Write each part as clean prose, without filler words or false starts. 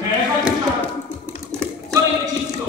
Ne, co největší číslo?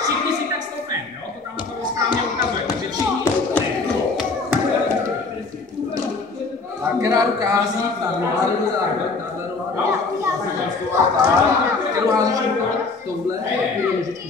Všichni si tak stoupneme, jo? To tam na to správně ukazuje, takže všichni a která ruka hází, tam noha do základ, kterou házíš touhle.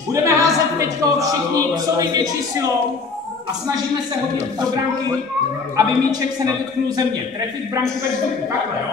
Budeme házet teďko všichni co největší silou a snažíme se hodit do branky, aby míček se nedotknul země. Trefit branku ve vzduchu, takhle, jo?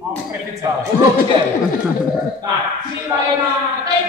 No, trefit se. Tak, 3, 2, 1, teď!